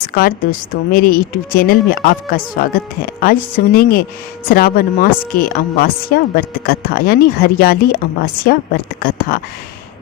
नमस्कार दोस्तों, मेरे यूट्यूब चैनल में आपका स्वागत है। आज सुनेंगे श्रावण मास के अमावस्या व्रत कथा यानी हरियाली अमावस्या व्रत कथा।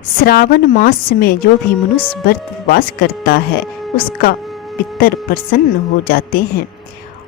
श्रावण मास में जो भी मनुष्य व्रत उपवास करता है उसका पितर प्रसन्न हो जाते हैं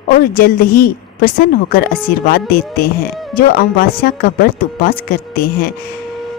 और जल्द ही प्रसन्न होकर आशीर्वाद देते हैं। जो अमावस्या का व्रत उपवास करते हैं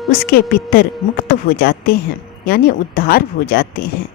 उसके पितर मुक्त हो जाते हैं यानी उद्धार हो जाते हैं।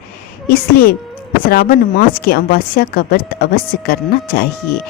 इसलिए श्रावण मास के अमावस्या का व्रत अवश्य करना चाहिए।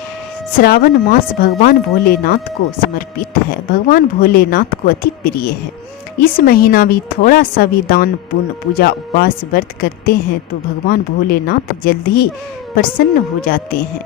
श्रावण मास भगवान भोलेनाथ को समर्पित है, भगवान भोलेनाथ को अति प्रिय है। इस महीना भी थोड़ा सा भी दान पुण्य पूजा उपवास व्रत करते हैं तो भगवान भोलेनाथ जल्द ही प्रसन्न हो जाते हैं।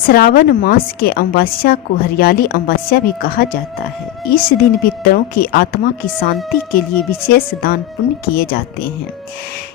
श्रावण मास के अमावस्या को हरियाली अमावस्या भी कहा जाता है। इस दिन पितरों की आत्मा की शांति के लिए विशेष दान पुण्य किए जाते हैं।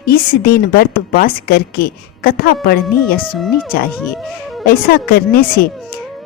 इस दिन व्रत उपवास करके कथा पढ़नी या सुननी चाहिए। ऐसा करने से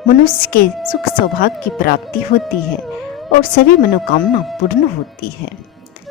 मनुष्य के सुख सौभाग्य की प्राप्ति होती है और सभी मनोकामना पूर्ण होती है।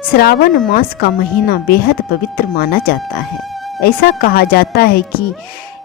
श्रावण मास का महीना बेहद पवित्र माना जाता है। ऐसा कहा जाता है कि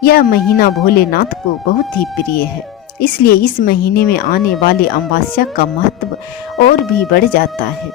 यह महीना भोलेनाथ को बहुत ही प्रिय है, इसलिए इस महीने में आने वाले अमावस्या का महत्व और भी बढ़ जाता है।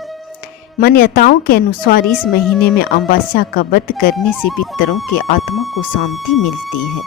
मान्यताओं के अनुसार इस महीने में अमावस्या का व्रत करने से पितरों के आत्मा को शांति मिलती है।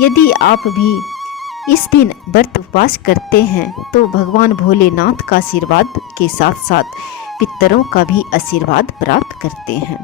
यदि आप भी इस दिन व्रत उपवास करते हैं तो भगवान भोलेनाथ का आशीर्वाद के साथ साथ पितरों का भी आशीर्वाद प्राप्त करते हैं।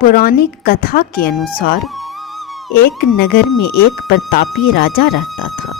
पौराणिक कथा के अनुसार एक नगर में एक प्रतापी राजा रहता था।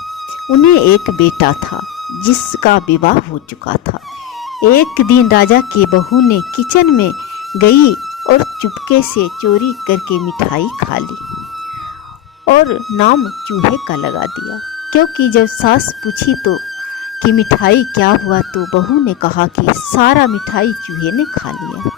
उन्हें एक बेटा था जिसका विवाह हो चुका था। एक दिन राजा की बहू ने किचन में गई और चुपके से चोरी करके मिठाई खा ली और नाम चूहे का लगा दिया। क्योंकि जब सास पूछी तो कि मिठाई क्या हुआ तो बहू ने कहा कि सारा मिठाई चूहे ने खा लिया,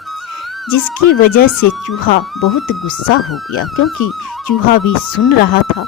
जिसकी वजह से चूहा बहुत गुस्सा हो गया। क्योंकि चूहा भी सुन रहा था,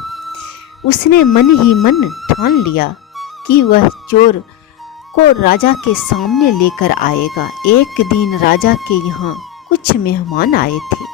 उसने मन ही मन ठान लिया कि वह चोर को राजा के सामने लेकर आएगा। एक दिन राजा के यहाँ कुछ मेहमान आए थे।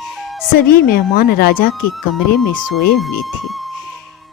सभी मेहमान राजा के कमरे में सोए हुए थे।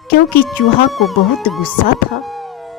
क्योंकि चूहा को बहुत गुस्सा था,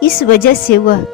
इस वजह से वह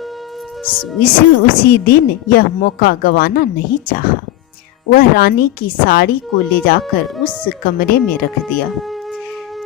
उसी दिन यह मौका गंवाना नहीं चाहा। वह रानी की साड़ी को ले जाकर उस कमरे में रख दिया।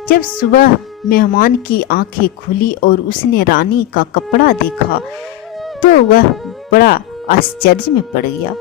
जब सुबह मेहमान की आंखें खुली और उसने रानी का कपड़ा देखा तो वह बड़ा आश्चर्य में पड़ गया।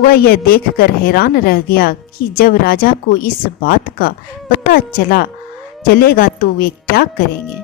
वह यह देखकर हैरान रह गया कि जब राजा को इस बात का पता चलेगा तो वे क्या करेंगे।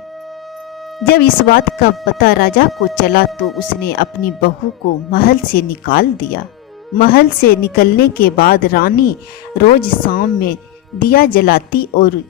जब इस बात का पता राजा को चला तो उसने अपनी बहू को महल से निकाल दिया। महल से निकलने के बाद रानी रोज शाम में दिया जलाती और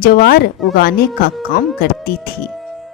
ज्वार उगाने का काम करती थी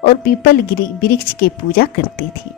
और पीपल वृक्ष के पूजा करती थी।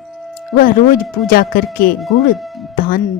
वह रोज पूजा करके गुड़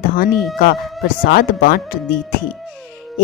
धानी का प्रसाद बांट दी थी।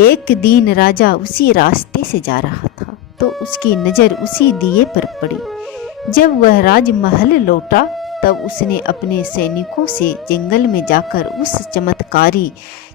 एक दिन राजा उसी रास्ते से जा रहा था तो उसकी नज़र उसी दिए पर पड़ी। जब वह राजमहल लौटा तब उसने अपने सैनिकों से जंगल में जाकर उस चमत्कारी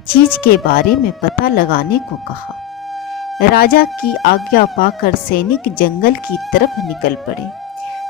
चीज के बारे में पता लगाने को कहा। राजा की आज्ञा पाकर सैनिक जंगल की तरफ निकल पड़े।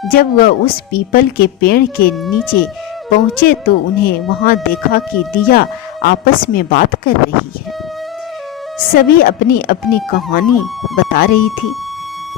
जब वह उस पीपल के पेड़ के नीचे पहुंचे तो उन्हें वहां देखा कि दिया आपस में बात कर रही है। सभी अपनी अपनी कहानी बता रही थी।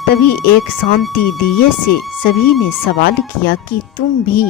तभी एक शांति दिए से सभी ने सवाल किया कि तुम भी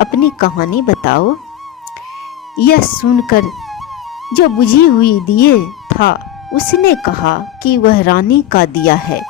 अपनी कहानी बताओ। यह सुनकर जो बुझी हुई दिए था उसने कहा कि वह रानी का दिया है।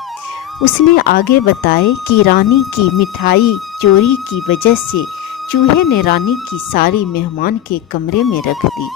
उसने आगे बताए कि रानी की मिठाई चोरी की वजह से चूहे ने रानी की साड़ी मेहमान के कमरे में रख दी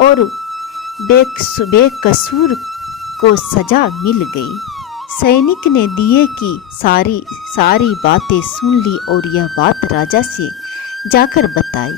और बेकसूर को सजा मिल गई। सैनिक ने दिए की सारी बातें सुन ली और यह बात राजा से जाकर बताई।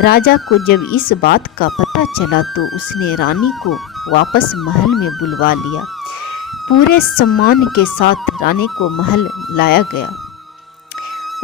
राजा को जब इस बात का पता चला तो उसने रानी को वापस महल में बुलवा लिया। पूरे सम्मान के साथ रानी को महल लाया गया।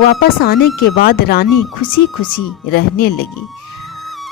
वापस आने के बाद रानी खुशी खुशी रहने लगी।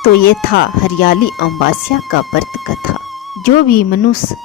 तो ये था हरियाली अमावस्या का व्रत कथा। जो भी मनुष्य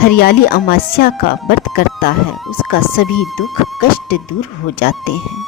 हरियाली अमावस्या का व्रत करता है उसका सभी दुख कष्ट दूर हो जाते हैं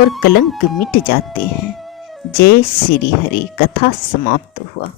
और कलंक मिट जाते हैं। जय श्री हरि। कथा समाप्त हुआ।